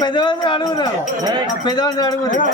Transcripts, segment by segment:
పెద్దవాళ్ళు అడుగుతారు పెద్దవాళ్ళు అడుగుతారు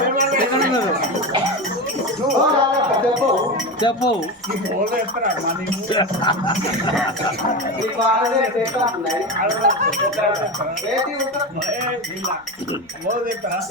చెప్పు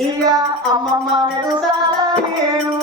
ఇక అమ్మమ్మ నేను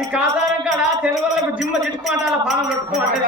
ఈ కాసారం కాడ తెలుగులకు జిమ్మ చిట్టుకుంటా పానం పెట్టుకోమంటది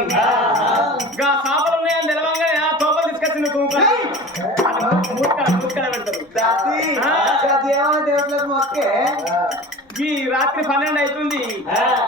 ఇంకా చేపలు ఉన్నాయని తెలవంగానే ఆ తోపలు తీసుకొచ్చింది ముక్కడ పెడతారు ఈ రాత్రి 12 అవుతుంది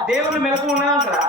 దేవుడు మెలకు ఉన్నదంటారా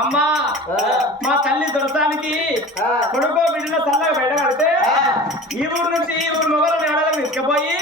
అమ్మా మా తల్లి దొరసానికి కొడుకో బిడ్డలో చల్లగా బయట పడితే ఈ ఊరు నుంచి ఈ ఊరు మొగలను ఎడలను తీసుకుపోయి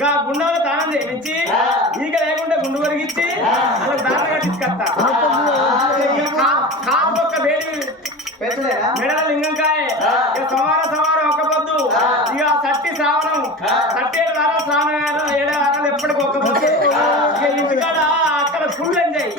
గా గుండాలు దానం చేయించి ఈక లేకుండా గుండు వరిగించి అలా దానం కట్టించుకొస్తా కాపు ఒక్క వేడి మెడల లింగంకాయ సోమవారం ఒక్క పొద్దు ఇక సట్టి శ్రావణం 7 వారాలు శ్రావణం 7 వారాలు ఎప్పటికి ఒక్క పొద్దు ఇక ఇంటికాడ అక్కడ ఫుల్ ఎంజాయ్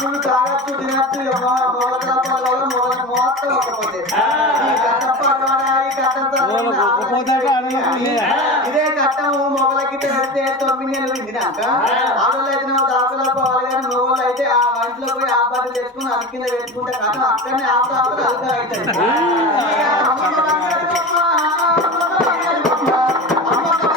ఫుల్ తాగచ్చు తినచ్చు ఇదే కట్టము మొగలకి తెలిస్తే 9 నెలలు తినాక ఆడలు అయితే దాతల పోవాలి కానీ మొగలు అయితే ఆ వంటలో పోయి ఆ బట్టలు తెచ్చుకుని అది కింద పెట్టుకుంటే కథ అక్కడనే ఆపదాపలు అలుగా అవుతుంది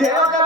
దేవత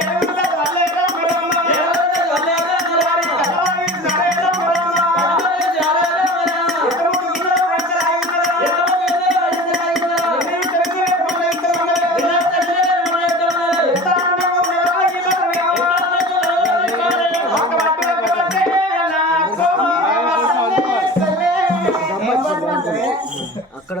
అక్కడ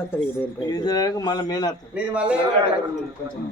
మళ్ళీ మెయిన్ నేను మళ్ళీ కొంచెం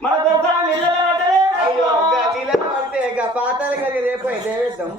మన దొరసాని నీళ్ళలో పడ్డదే. అయ్యో నీళ్ళలో పడితే పాతాల గారి రేపు దేవేద్దాం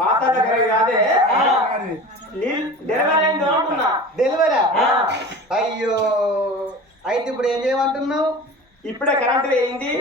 పాతాల గరి కాదే డెలివరీ అయింది అంటున్నా. డెలివరా అయ్యో అయితే ఇప్పుడు ఏం చేయమంటున్నావు ఇప్పుడే కరెంట్ వేయింది,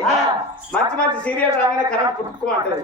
మంచి మంచి సీరియల్ రాగానే కరెంట్ పుట్టుకోమంటది.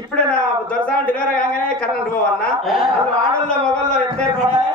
ఇప్పుడే నా దొరసాని డెలివరీ కాగానే కరెంట్ పోవన్నా. వాళ్ళు ఆడల్లో మొగల్లో ఎట్లా పడాలి,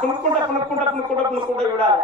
పునుక్కుంటా చూడాలి.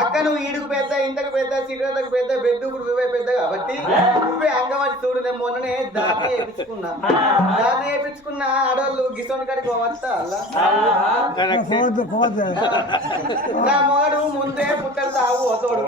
అక్క నువ్వు ఈడుకు పెద్ద ఇంతకు పెద్ద సిగరెట్లకు పెద్ద బెడ్ నువ్వే పెద్ద కాబట్టి నువ్వే అంగవాడి చూడు. నేను మొన్ననే దాన్ని వేయించుకున్నా ఆడవాళ్ళు గిసోని కాడికి పోవచ్చా నా మొగడు ముందే పుట్టలు తాగు పోతాడు.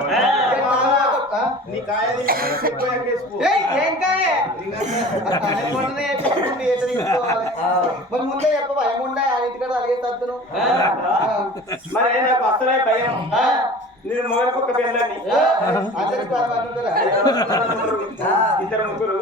ఏం కాయ మొన్ననే వేయించుకుంటే ఎట్లా తీసుకోవాలి మరి ముందే చెప్పవా ఏముండే ఆ ఇంటికాడ అలాగే తద్దును. మరి నాకు అసలే భయం, నేను మొగలకు ఒక పిల్లని అందరికి ఇద్దరు ముగ్గురు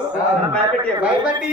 భయపెట్టి భయపెట్టి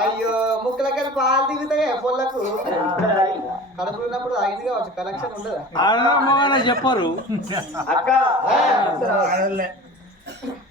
అయ్యో ముక్కలకి పాలు దిగుతాయి పొల్లకు కడుపు ఉన్నప్పుడు అయింది కావచ్చు కలెక్షన్ ఉండదా చెప్పరు అక్క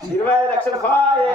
25 లక్షలు బాయ్.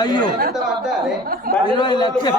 అయ్యో ఎంత పడ్డారే 20 లక్షలు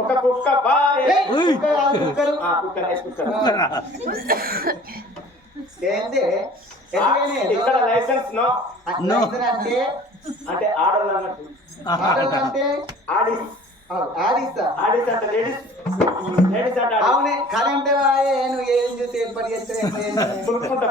ఒక కుక్క బాయ్. కుక్కరు ఏంటి ఇక్కడ లైసెన్స్ నో అంటే అంటే ఆడలు అన్నట్టు. అంటే ఆడిస్ ఆడిస్తా ఆడిస్ అంటే లేడీస్ అంటే అవునే కరెంట్ నువ్వు ఏం చూసి ఏర్పాటు చేస్తే పులుక్కుంటా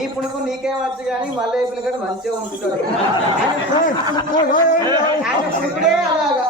ఈ పుణుకు నీకేం వచ్చు కానీ మళ్ళీ పిల్లగాడు మంచిగా ఉంటుంది. ఆయన పుణుకుడే అలాగా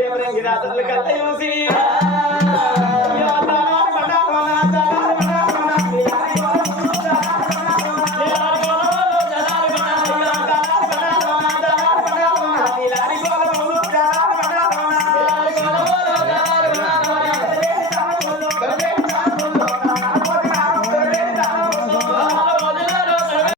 రేపు రంగి రాత్రులు కల్లా చూసి